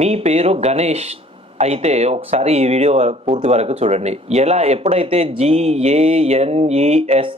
మీ పేరు గణేష్ అయితే ఒకసారి ఈ వీడియో పూర్తి వరకు చూడండి. ఎప్పుడైతే GANESH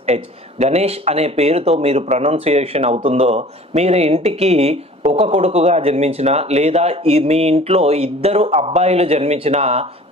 గణేష్ అనే పేరుతో మీరు ప్రొనౌన్సియేషన్ అవుతుందో, మీరు ఇంటికి ఒక కొడుకుగా జన్మించినా లేదా మీ ఇంట్లో ఇద్దరు అబ్బాయిలు జన్మించినా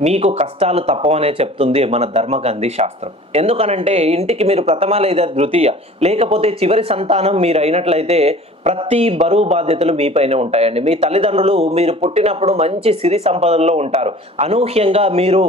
మీకు కష్టాలు తప్పవనే చెప్తుంది మన ధర్మగంధి శాస్త్రం. ఎందుకనంటే ఇంటికి మీరు ప్రథమ లేదా ద్వితీయ లేకపోతే చివరి సంతానం మీరు అయినట్లయితే ప్రతి బరువు బాధ్యతలు మీపైనే ఉంటాయండి. మీ తల్లిదండ్రులు మీరు పుట్టినప్పుడు మంచి సిరి సంపదల్లో ఉంటారు. అనూహ్యంగా మీరు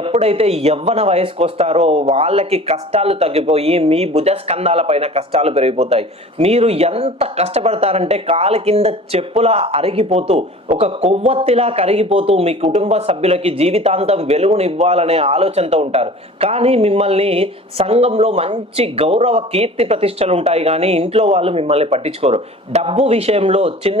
ఎప్పుడైతే యవ్వన వయసుకు వస్తారో వాళ్ళకి కష్టాలు తగ్గిపోయి మీ భుజస్కంధాల పైన కష్టాలు పెరిగిపోతాయి. మీరు ఎంత కష్టపడతారంటే కాలి కింద చెప్పులా అరిగిపోతూ ఒక కొవ్వొత్తిలా కరిగిపోతూ మీ కుటుంబ సభ్యులకి జీవితాంతం వెలుగునివ్వాలనే ఆలోచనతో ఉంటారు. కానీ మిమ్మల్ని సంఘంలో మంచి గౌరవ కీర్తి ప్రతిష్టలు ఉంటాయి, కానీ ఇంట్లో వాళ్ళు మిమ్మల్ని పట్టించుకోరు. డబ్బు విషయంలో చిన్న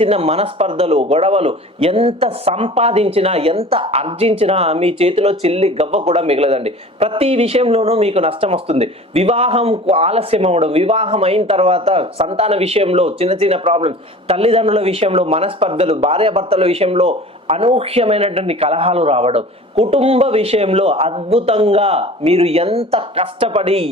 చిన్న మనస్పర్ధలు, గొడవలు, ఎంత సంపాదించినా ఎంత ఆర్జించినా మీ చేతిలో చిల్లి గవ్వ కూడా మిగలదండి. ప్రతి విషయంలోనూ మీకు నష్టం వస్తుంది. వివాహం ఆలస్యం అవ్వడం, వివాహం అయిన తర్వాత సంతాన విషయంలో చిన్న చిన్న ప్రాబ్లమ్స్, తల్లిదండ్రుల విషయంలో మనస్పర్ధలు, భార్యాభర్తల విషయంలో అనూహ్యమైనటువంటి కలహాలు రావడం, కుటుంబ విషయంలో అద్భుతంగా మీరు ఎంత కష్టపడి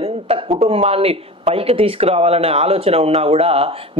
ఎంత కుటుంబాన్ని పైకి తీసుకురావాలనే ఆలోచన ఉన్నా కూడా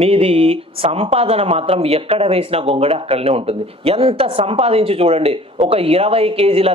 మీది సంపాదన మాత్రం ఎక్కడ వేసిన గొంగడ అక్కడనే ఉంటుంది. ఎంత సంపాదించి చూడండి, ఒక 20 కేజీల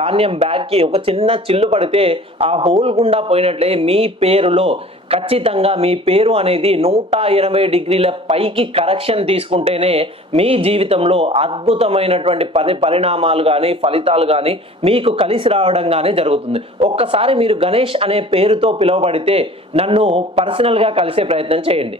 ధాన్యం బ్యాగ్కి ఒక చిన్న చిల్లు పడితే ఆ హోల్ గుండా పోయినట్లే మీ పేరులో ఖచ్చితంగా మీ పేరు అనేది 180 డిగ్రీల పైకి కరెక్షన్ తీసుకుంటేనే మీ జీవితంలో అద్భుతమైనటువంటి పరిణామాలు కానీ ఫలితాలు కానీ మీకు కలిసి రావడం కానీ జరుగుతుంది. ఒక్కసారి మీరు గణేష్ అనే పేరుతో పిలువబడితే నన్ను పర్సనల్గా కలిసే ప్రయత్నం చేయండి.